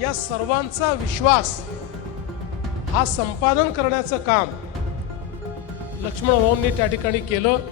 या सर्वांचा विश्वास हा संपादन करण्याचं काम लक्ष्मण भाऊंनी त्या ठिकाणी केलं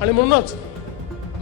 आणि म्हणूनच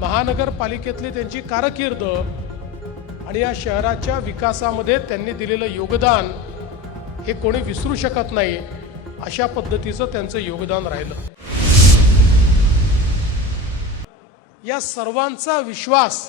महानगरपालिकेतली त्यांची कारकीर्द आणि या शहराच्या विकासामध्ये त्यांनी दिलेलं योगदान हे कोणी विसरू शकत नाही, अशा पद्धतीचं त्यांचं योगदान राहिलं। या सर्वांचा विश्वास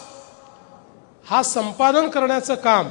हा संपादन करण्याचं काम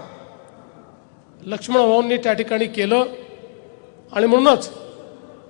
लक्ष्मण भाऊंनी त्या ठिकाणी केलं आणि म्हणूनच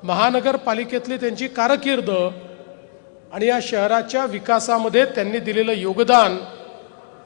महानगरपालिकेतली त्यांची कारकीर्द आणि या शहराच्या विकासामध्ये त्यांनी दिलेलं योगदान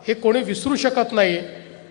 हे कोणी विसरू शकत नाही,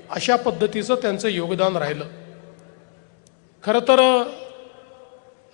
अशा पद्धतीचं त्यांचं योगदान राहिलं। खरं तर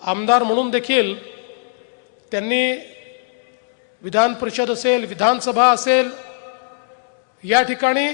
आमदार म्हणून देखील त्यांनी विधान परिषद असेल, विधानसभा असेल, या ठिकाणी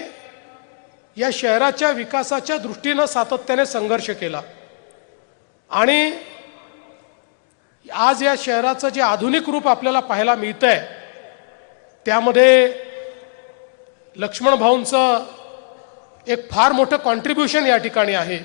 या शहराच्या विकासाच्या दृष्टीने सातत्याने संघर्ष केला आणि आज या शहराचं जे आधुनिक रूप आपल्याला पाहायला मिळतंय त्यामध्ये लक्ष्मण भाऊंचं एक फार मोठं कॉन्ट्रिब्यूशन या ठिकाणी आहे।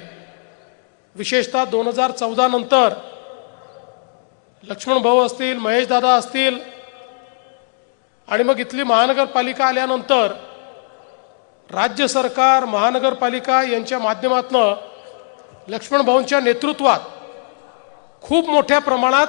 विशेषतः 2014 नंतर लक्ष्मण भाऊ असतील, महेश दादा असतील आणि मग इथली महानगरपालिका आल्यानंतर राज्य सरकार, महानगरपालिका यांच्या माध्यमातून लक्ष्मण भाऊंच्या नेतृत्वात खूप मोठ्या प्रमाणात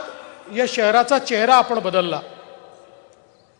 या शहराचा चेहरा आपण बदलला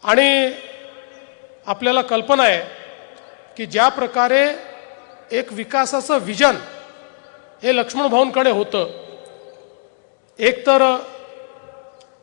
आणि आपल्याला कल्पना आहे की ज्या प्रकारे एक विकासाचं विजन हे लक्ष्मण भाऊंकडे होतं, एक तर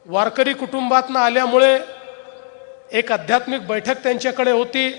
वारकरी कुटुंबातून आल्यामुळे एक आध्यात्मिक बैठक त्यांच्याकडे होती,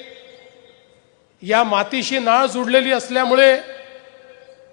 या मातीशी नाळ जुडलेली असल्यामुळे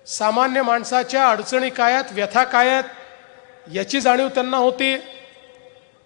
सामान्य माणसाच्या अडचणी काय आहेत, व्यथा काय आहेत याची जाणीव त्यांना होती,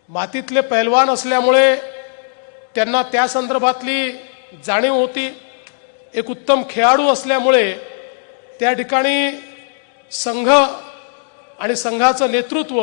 मातीतले पैलवान असल्यामुळे त्यांना त्या संदर्भातली जाणीव होती, एक उत्तम खेळाडू असल्यामुळे त्या ठिकाणी संघ आणि संघाचं नेतृत्व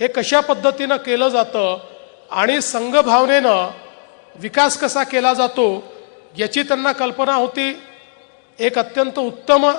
हे कशा पद्धतीनं केलं जातं आणि संघ भावनेनं विकास कसा केला जातो याची त्यांना कल्पना होती। एक अत्यंत उत्तम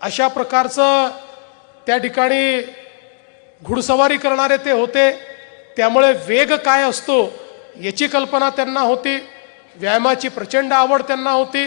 अशा प्रकारचं त्या ठिकाणी घुडसवारी करणारे ते होते, त्यामुळे वेग काय असतो याची कल्पना त्यांना होती, व्यायामाची प्रचंड आवड त्यांना होती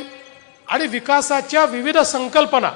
आणि विकासाच्या विविध संकल्पना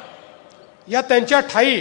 या त्यांच्या ठाई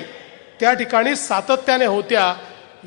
त्या ठिकाणी सातत्याने होत्या।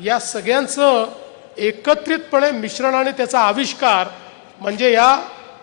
या सगळ्यांचं एकत्रितपणे मिश्रण आणि त्याचा आविष्कार म्हणजे या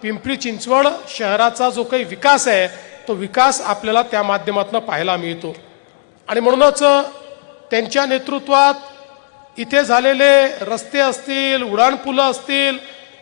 पिंपरी चिंचवड शहराचा जो काही विकास आहे तो विकास आपल्याला त्या माध्यमातून पाहायला मिळतो आणि म्हणूनच त्यांच्या नेतृत्वात इथे झालेले रस्ते असतील, उड्डाणपुलं असतील,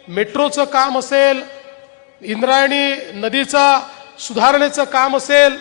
मेट्रोचं काम असेल, इंद्रायणी नदीचा सुधारणेचं काम असेल,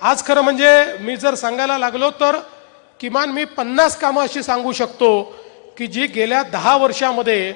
आज खरं म्हणजे मी जर सांगायला लागलो तर किमान मी 50 कामं अशी सांगू शकतो की जी गेल्या 10 वर्षामध्ये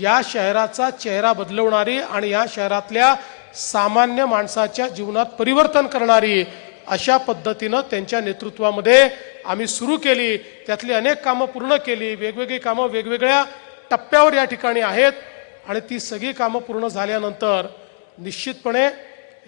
या शहराचा चेहरा बदलवणारी आणि या शहरातल्या सामान्य माणसाच्या जीवनात परिवर्तन करणारी अशा पद्धतीनं त्यांच्या नेतृत्वामध्ये आम्ही सुरू केली। त्यातली अनेक कामं पूर्ण केली, वेगवेगळी कामं वेगवेगळ्या टप्प्यावर या ठिकाणी आहेत आणि ती सगळी कामं पूर्ण झाल्यानंतर निश्चितपणे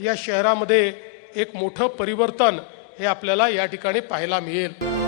या शहरामध्ये एक मोठं परिवर्तन हे आपल्याला या ठिकाणी पाहायला मिळेल।